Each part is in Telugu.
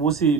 మూసి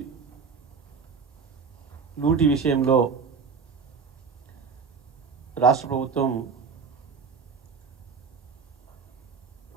లూటి విషయంలో రాష్ట్ర ప్రభుత్వం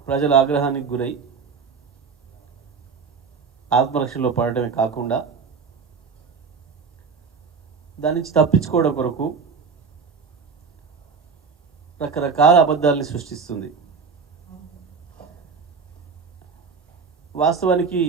ప్రజల ఆగ్రహానికి గురై ఆత్మరక్షణలో పడటమే కాకుండా దాని నుంచి తప్పించుకోవడం కొరకు రకరకాల అబద్ధాలని సృష్టిస్తుంది. వాస్తవానికి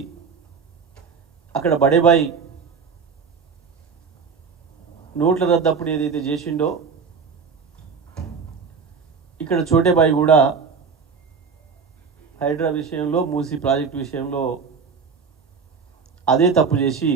అక్కడ బడేబాయి నోట్ల రద్దప్పుడు ఏదైతే చేసిండో ఇక్కడ చోటేబాయి కూడా హైడ్రా విషయంలో మూసీ ప్రాజెక్టు విషయంలో అదే తప్పు చేసి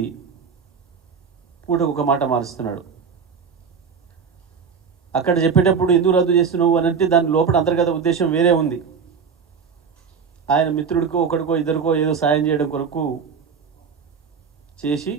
పూటకు ఒక మాట మారుస్తున్నాడు. అక్కడ చెప్పేటప్పుడు ఎందుకు రద్దు చేస్తున్నావు అని అంటే దాని లోపల అంతర్గత ఉద్దేశం వేరే ఉంది. ఆయన మిత్రుడికో ఒకడికో ఇద్దరికో ఏదో సాయం చేయడం కొరకు చేసి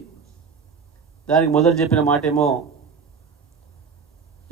దానికి మొదలు చెప్పిన మాట ఏమో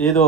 ఏదో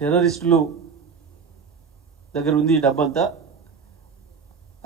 టెర్రరిస్టులు దగ్గర ఉంది ఈ డబ్బంతా,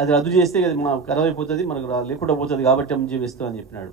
అది రద్దు చేస్తే అది మా ఖరాబ్ అయిపోతుంది, మనకు లేకుండా పోతుంది కాబట్టి ఎంజీ వేస్తాం అని చెప్పినాడు.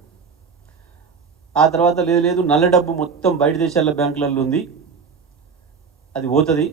ఆ తర్వాత లేదు నల్ల డబ్బు మొత్తం బయట దేశాల బ్యాంకులలో ఉంది, అది పోతుంది,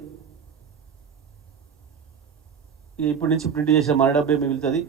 ఇప్పటి నుంచి ప్రింట్ చేసిన మన డబ్బే మిగులుతుంది,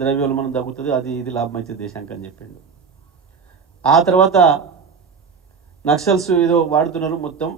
ద్రవ్యోల్బణం తగ్గుతుంది, అది ఇది లాభం అవుతుంది దేశానికి అని చెప్పిండు. ఆ తర్వాత నక్సల్స్ ఏదో వాడుతున్నారు, మొత్తం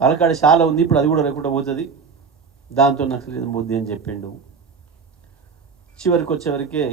వాళ్ళకాడ చాలా ఉంది, ఇప్పుడు అది కూడా లేకుండా పోతుంది, దాంతో నక్సలిజం బుద్ధి అని చెప్పిండు. చివరికి వచ్చేవరకే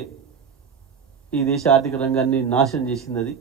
ఈ దేశ ఆర్థిక రంగాన్ని నాశనం చేసింది అది.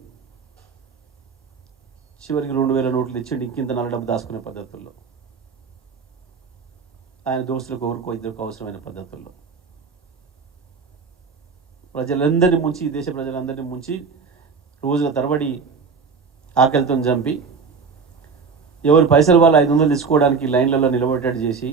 చివరికి 2000 నోట్లు ఇచ్చిండు ఇంకింత నల్ల డబ్బు దాచుకునే పద్ధతుల్లో, ఆయన దోస్తులకు ఎవరికో ఇద్దరికి అవసరమైన పద్ధతుల్లో ప్రజలందరినీ ముంచి, ఈ దేశ ప్రజలందరినీ ముంచి రోజుల తరబడి ఆకలితో చంపి ఎవరు పైసలు వాళ్ళు 500 తీసుకోవడానికి లైన్లలో నిలబడేటట్టు చేసి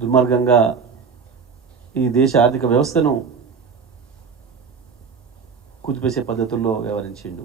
దుర్మార్గంగా ఈ దేశ ఆర్థిక వ్యవస్థను కుదిపేసే పద్ధతుల్లో వ్యవహరించిండు.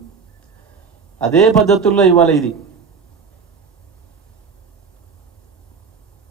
అదే పద్ధతుల్లో ఇవాళ ఇది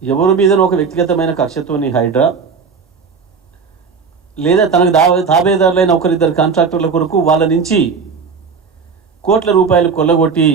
ఎవరి మీద ఒక వ్యక్తిగతమైన కక్షతోని హైడ్రా లేదా తనకు తాబేదారులైన ఒకరిద్దరు కాంట్రాక్టర్ల కొరకు వాళ్ళ నుంచి కోట్ల రూపాయలు కొల్లగొట్టి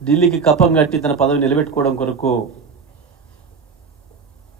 ఢిల్లీకి కప్పం కట్టి తన పదవి నిలబెట్టుకోవడం కొరకు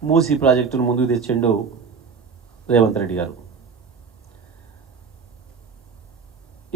మూసీ ప్రాజెక్టును ముందుకు తెచ్చిండు రేవంత్ రెడ్డి గారు.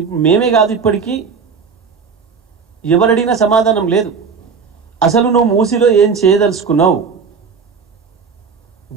ఇప్పుడు మేమే కాదు, ఇప్పటికీ ఎవరడిగినా సమాధానం లేదు. అసలు నువ్వు మూసీలో ఏం చేయదలుచుకున్నావు,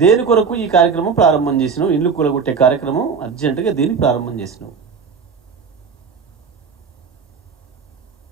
దేని కొరకు ఈ కార్యక్రమం ప్రారంభం చేసినావు, ఇల్లు కూలగొట్టే కార్యక్రమం అర్జెంటుగా దేనికి ప్రారంభం చేసినావు?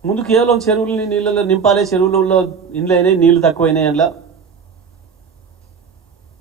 ముందు కేవలం చెరువులని నీళ్ళలో నింపాలే, చెరువులలో ఇండ్లు అయినాయి, నీళ్లు తక్కువైనాయి, అందులో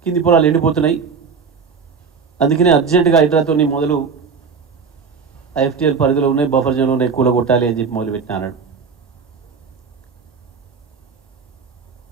కింది పొలాలు ఎండిపోతున్నాయి, అందుకనే అర్జెంటుగా హైడ్రాతో మొదలు ఐఎఫ్టీఎల్ పరిధిలో ఉన్నాయి, బఫర్ జోన్లో ఉన్నాయి, కూలగొట్టాలి అని చెప్పి మొదలుపెట్టిన అన్నాడు.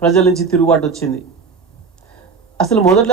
ప్రజల నుంచి తిరుగుబాటు వచ్చింది. అసలు మొదట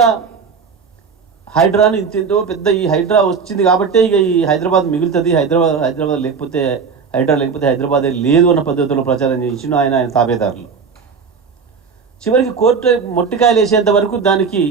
హైడ్రాని ఇంతేందో పెద్ద ఈ హైడ్రా వచ్చింది కాబట్టే ఇక ఈ హైదరాబాద్ మిగులుతుంది, హైదరాబాద్ లేకపోతే హైడ్రా లేకపోతే హైదరాబాదే లేదు అన్న పద్ధతిలో ప్రచారం చేయించిన ఆయన తాబేదారులు. చివరికి కోర్టు మొట్టికాయలు వేసేంత వరకు దానికి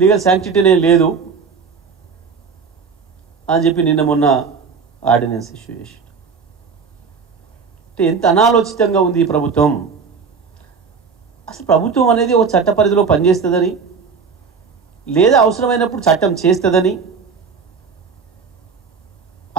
లీగల్ శాంక్టిటీనే లేదు అని చెప్పి నిన్న మొన్న ఆర్డినెన్స్ ఇష్యూ చేసి, అంటే ఎంత అనాలోచితంగా ఉంది ఈ ప్రభుత్వం. అసలు ప్రభుత్వం అనేది ఒక చట్ట పరిధిలో పనిచేస్తుందని లేదా అవసరమైనప్పుడు చట్టం చేస్తుందని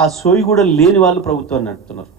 ఆ సోయి కూడా లేని వాళ్ళు ప్రభుత్వాన్ని నడుపుతున్నారు.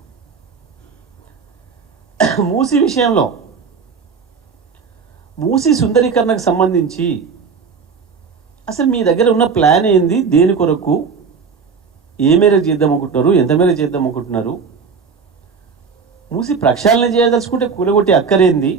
మూసీ విషయంలో మూసీ సుందరీకరణకు సంబంధించి అసలు మీ దగ్గర ఉన్న ప్లాన్ ఏంది, దేని కొరకు, ఏ మేరకు చేద్దాం అనుకుంటున్నారు, ఎంత మేరకు చేద్దాం అనుకుంటున్నారు? మూసీ ప్రక్షాళన చేయదలుచుకుంటే కూలగొట్టి అక్కరేంది?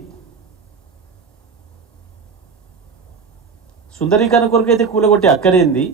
సుందరీకరణ కొరకు అయితే కూలగొట్టి అక్కరేంది?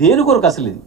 దేని కొరకు అసలు ఇది?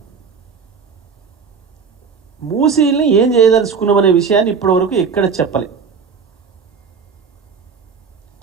మూసీల్ని ఏం చేయదలుచుకున్నామనే విషయాన్ని ఇప్పటివరకు ఎక్కడ చెప్పలే.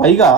పైగా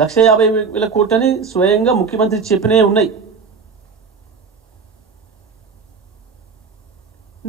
1,50,000 కోట్లని స్వయంగా ముఖ్యమంత్రి చెప్పినే ఉన్నాయి.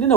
నిన్న